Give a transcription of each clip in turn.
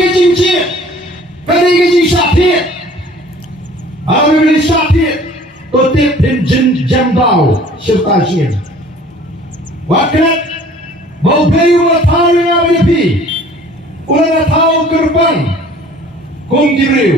cái chính trị cái này cái gì sát thiệt mình sát thiệt tôi tiếp thêm dân jam đào siêu tài chiến wakil bau Blei ulah tahu yang apa ni ulah tahu Kyrpang kong di Briew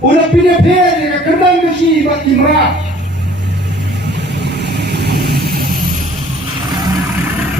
ulah pindah ke Kyrdan ke sini bagi Mrad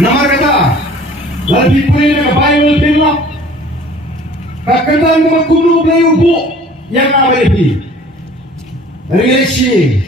nama kata lebih pulih ke Bible pinlap ke Kyrdan ke kumlu Blei U.R.U.K yang apa ni dari sini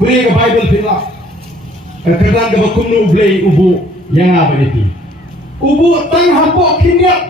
pulih ke Bible pinlap ke Kyrdan ke kumlu Blei U.R.U.K yang apa ni U.R.U.K tang hapok kinyak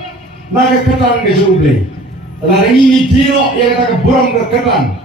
naga Kyrdan ke Blei Lada ini dino yang kata ke Burom ke Kyrdan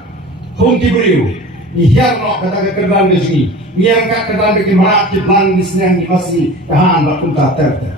kong di Briew ni hiarno kata ke Kyrdan ke sini ni angkat Kyrdan ke Mrad di pelang di senang di masih tahan bakun tak terter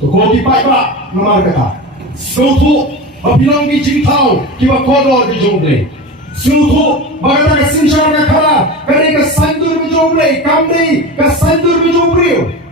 so kau dipai pak nomor kata suatu bilang di jintau kiba kodor di Blei suatu bagata ke sinsar ke kala kene ke sandur di Blei kamri ke sandur di Briew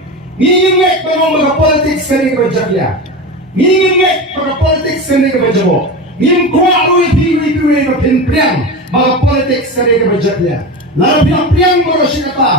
ni ingin memang baga politik kene ke berjaya ni ingin baga politik kene ke berjaya ni kuat ruipi ke pinpriang baga politik kene ke berjaya lalu pinpriang baru kata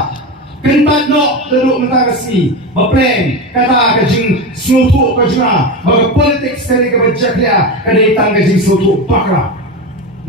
kentat no teruk mentang si bapeng kata kajing suatu kajina baga politik kene ke berjaya kene tang kajing suatu bakra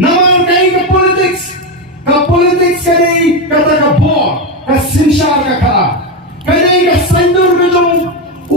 nama kai ke politik kene kata ke bor ke sinsar ke kala kene ke sandur ke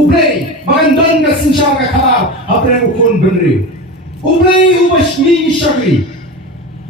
Blei magandang na sinsya ka kala apre ko kun Briew Blei ubash ni shakli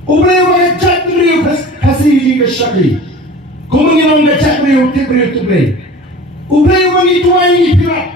Blei magajat Briew kasi ka shakli kumangilong na chat Briew ti Briew tu Blei magi tuai ni pirat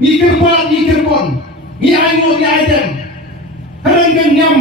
ni Kyrpang ni aingo ni item kadang nyam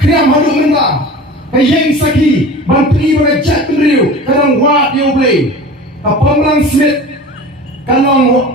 kriam hadu menta kayeng saki bantri magajat Briew kadang wat ni Blei kapamlang smith kalong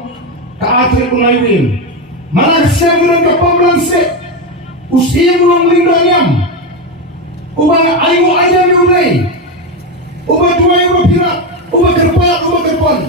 kaatir unayuin mana kesemuran kapamlan se usia belum lindanyam ubang ayu ayam Blei ubang dua euro pirat ubang Kyrpang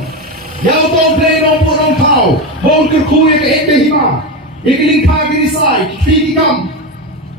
yang tahu Blei nombor orang tahu bau kerkui ke ete hima ikiling kaki disai kiri kam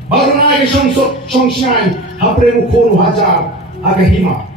baru naik song shine hapre mukuru hajar agak hima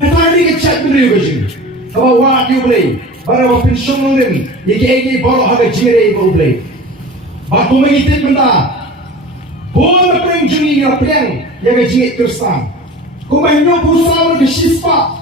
kata ini kecak Briew begini kalau wat Blei para wapin sumulin iki boro haga jire ko Blei aku mengitit benda bon preng jungi ya preng ya ga jingit Kyrdan ko ba nyo busal ke shispa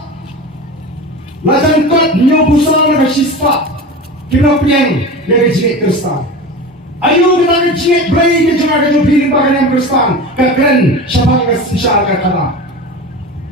lajan kat nyo busal ke shispa kina preng ya ga jingit Kyrdan ayo kita ga jingit Blei ke junga ga piring bagan yang Kyrdan ka kren syabang ga sinsar ka kala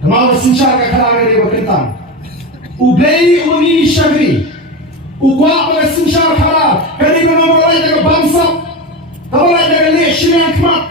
kamal sinsar ka kala ga wa Kyrdan Blei ulangi syagri ukwa pada sinsar kala kani nomor lain daga bangsa kamalai daga le shinan kmat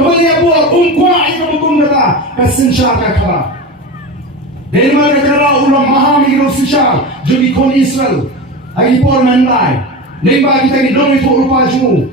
kamali abuar ukwa ika bukum data ka sinsar kala dari mana kala ulam mahami ro sinsar jadi kon Israel agi por mandai limba kita ni dong itu rupa jumu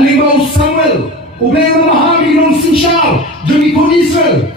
limba Samuel Blei mahami ro sinsar jadi kon Israel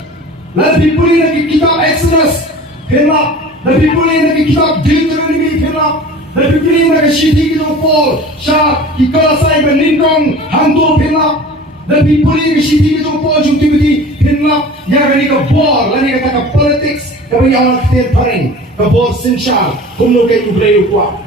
lalu puli lagi kitab Exodus kenapa lebih boleh lagi kitab Deuteronomy firman lebih boleh lagi Shiti kita Paul Syah kita saya berlindung hantu firman lebih boleh lagi Shiti kita Paul Timothy firman yang lagi ke bor lagi kata ke politics kami awal kita paring ke bor sinsar kumno ke Blei kuat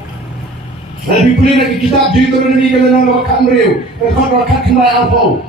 lebih boleh lagi kitab Deuteronomy kalau nama kat Briew kalau kat kenai apa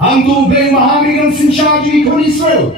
hantu Blei mahami kan sinsar di kon Israel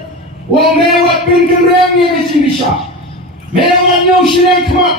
wang mewat pinkan rem yang bisa mewat nyong shinay kmat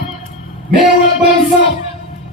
mewat bangsa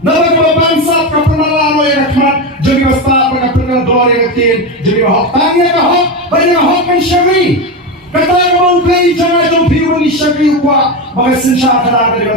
nabaga bangsa kapanalano yang kmat jadi basta pagkapunang dolar yang tin jadi hok tangya ka hok banyak hok kan syagri kata ko Blei jangan jom piru ni syagri kwa mga sinsya kada ka di